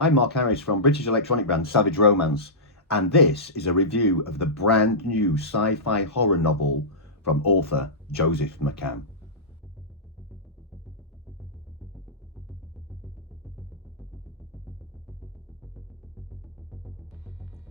I'm Mark Harris from British electronic band Savage Romance, and this is a review of the brand new sci-fi horror novel from author Joseph McCann.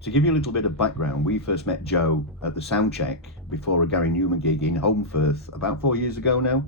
To give you a little bit of background, we first met Joe at the soundcheck before a Gary Numan gig in Holmfirth about 4 years ago now.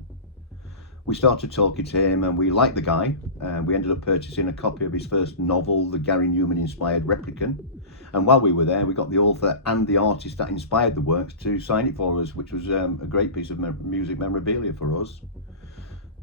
We started talking to him and we liked the guy, and we ended up purchasing a copy of his first novel, the Gary Numan inspired Replican. And while we were there, we got the author and the artist that inspired the works to sign it for us, which was a great piece of music memorabilia for us.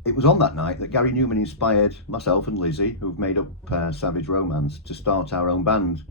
It was on that night that Gary Numan inspired myself and Lizzie, who've made up Savage Romance, to start our own band.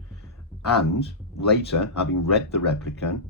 And later, having read the Replican,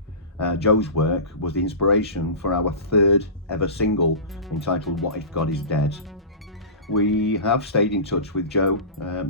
Joe's work was the inspiration for our third ever single entitled What If God Is Dead. We have stayed in touch with Joe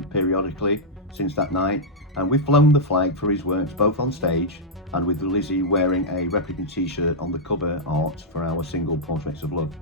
periodically since that night, and we've flown the flag for his works both on stage and with Lizzie wearing a Replican t-shirt on the cover art for our single Portraits of Love.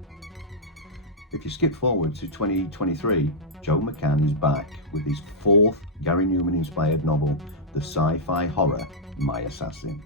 If you skip forward to 2023, Joe McCann is back with his fourth Gary Numan inspired novel, the sci-fi horror My Assassin.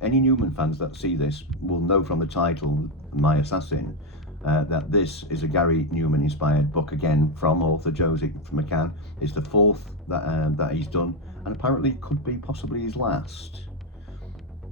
Any Numan fans that see this will know from the title, My Assassin, that this is a Gary Numan inspired book again from author Joseph McCann. It's the fourth that he's done, and apparently could be possibly his last.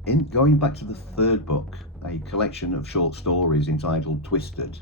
In going back to the third book, a collection of short stories entitled Twisted,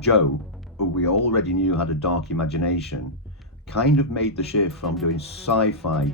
Joe, who we already knew had a dark imagination, kind of made the shift from doing sci-fi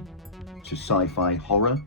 to sci-fi horror.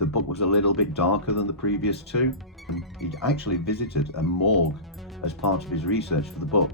The book was a little bit darker than the previous two. He'd actually visited a morgue as part of his research for the book.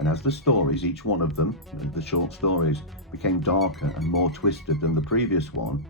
And as the stories, each one of them, the short stories, became darker and more twisted than the previous one,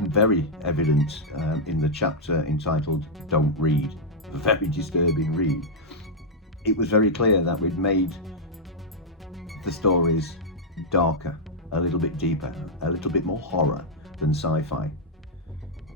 very evident in the chapter entitled Don't Read, a very disturbing read. It was very clear that we'd made the stories darker, a little bit deeper, a little bit more horror than sci-fi.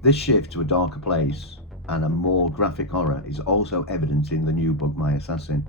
This shift to a darker place and a more graphic horror is also evident in the new book My Assassin,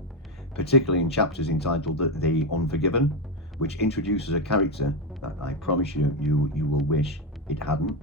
particularly in chapters entitled The Unforgiven, which introduces a character that I promise you will wish it hadn't,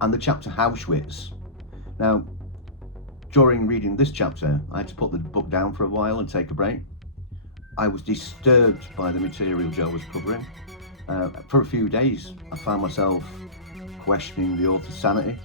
and the chapter Auschwitz. Now, during reading this chapter, I had to put the book down for a while and take a break. I was disturbed by the material Joe was covering. For a few days, I found myself questioning the author's sanity,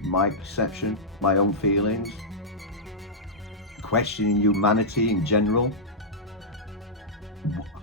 my perception, my own feelings, questioning humanity in general,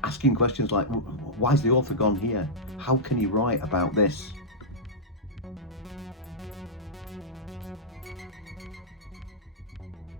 asking questions like, why's the author gone here? How can he write about this?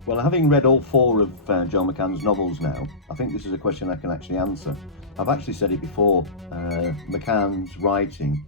Well, having read all four of Joe McCann's novels now, I think this is a question I can actually answer. I've actually said it before, McCann's writing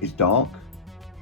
is dark.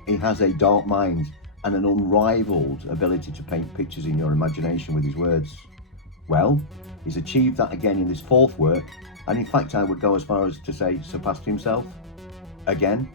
He has a dark mind and an unrivaled ability to paint pictures in your imagination with his words. Well, he's achieved that again in this fourth work, and in fact I would go as far as to say surpassed himself. Again,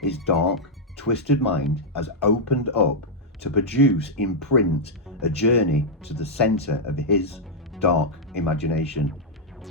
his dark, twisted mind has opened up to produce in print a journey to the centre of his dark imagination.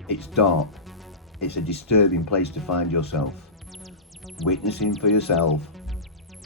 It's dark, it's a disturbing place to find yourself, witnessing for yourself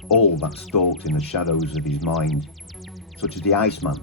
all that stalks in the shadows of his mind, such as the Iceman,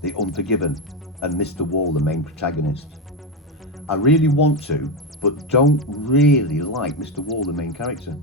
the Unforgiven, and Mr. Wall, the main protagonist. I really want to, but don't really like Mr. Wall, the main character.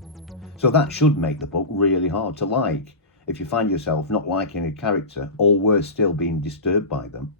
So that should make the book really hard to like, if you find yourself not liking a character, or worse still, being disturbed by them.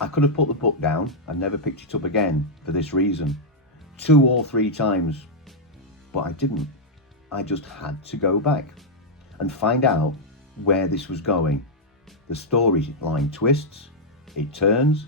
I could have put the book down and never picked it up again for this reason, 2 or 3 times, but I didn't. I just had to go back and find out where this was going. The storyline twists, it turns,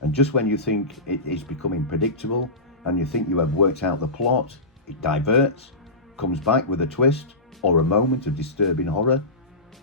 and just when you think it is becoming predictable and you think you have worked out the plot, it diverts, comes back with a twist or a moment of disturbing horror,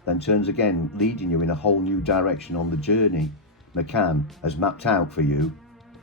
then turns again, leading you in a whole new direction on the journey McCann has mapped out for you,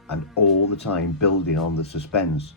and all the time building on the suspense,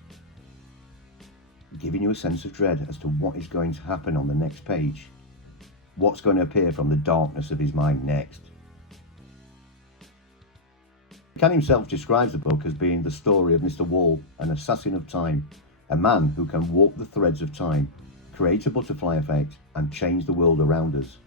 giving you a sense of dread as to what is going to happen on the next page. what's going to appear from the darkness of his mind next. McCann himself describes the book as being the story of Mr. Wall, an assassin of time, a man who can warp the threads of time, create a butterfly effect, and change the world around us.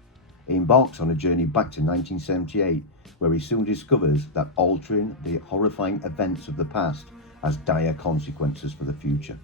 He embarks on a journey back to 1978, where he soon discovers that altering the horrifying events of the past has dire consequences for the future.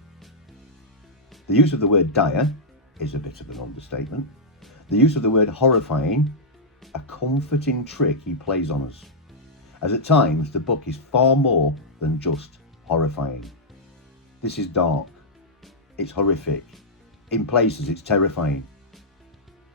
The use of the word dire is a bit of an understatement. The use of the word horrifying, a comforting trick he plays on us, as at times the book is far more than just horrifying. This is dark, it's horrific, in places it's terrifying.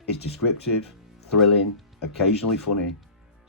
It's descriptive, thrilling, occasionally funny,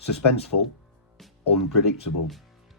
suspenseful, unpredictable,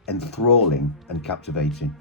enthralling and captivating.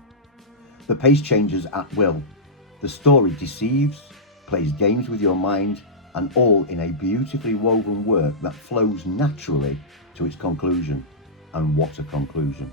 The pace changes at will. The story deceives, plays games with your mind, and all in a beautifully woven work that flows naturally to its conclusion. And what a conclusion.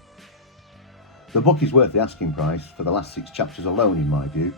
The book is worth the asking price for the last 6 chapters alone, in my view.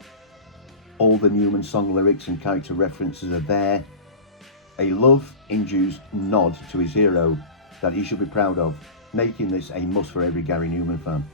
All the Numan song lyrics and character references are there. A love-induced nod to his hero that he should be proud of, making this a must for every Gary Numan fan.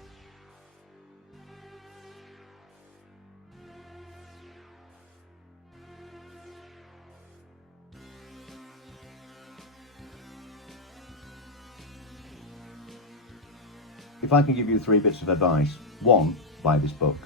If I can give you 3 bits of advice: 1, buy this book.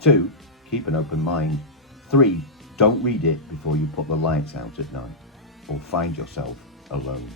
2, keep an open mind. 3, don't read it before you put the lights out at night, or find yourself alone.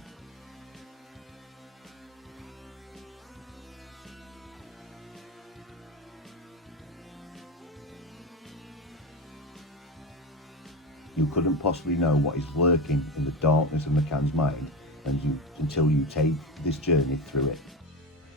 You couldn't possibly know what is lurking in the darkness of McCann's mind until you take this journey through it.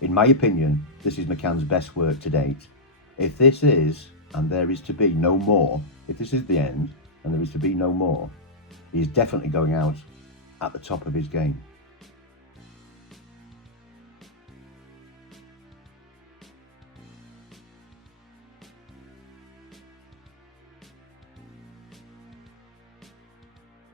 In my opinion, this is McCann's best work to date. If this is, and there is to be no more, if this is the end, and there is to be no more, he is definitely going out at the top of his game.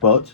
But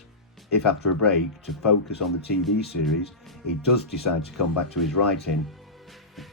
if after a break to focus on the TV series, he does decide to come back to his writing,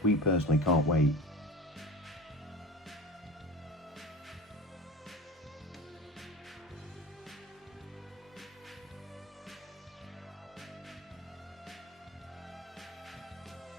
we personally can't wait.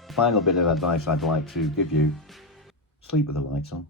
Final bit of advice I'd like to give you: sleep with the lights on.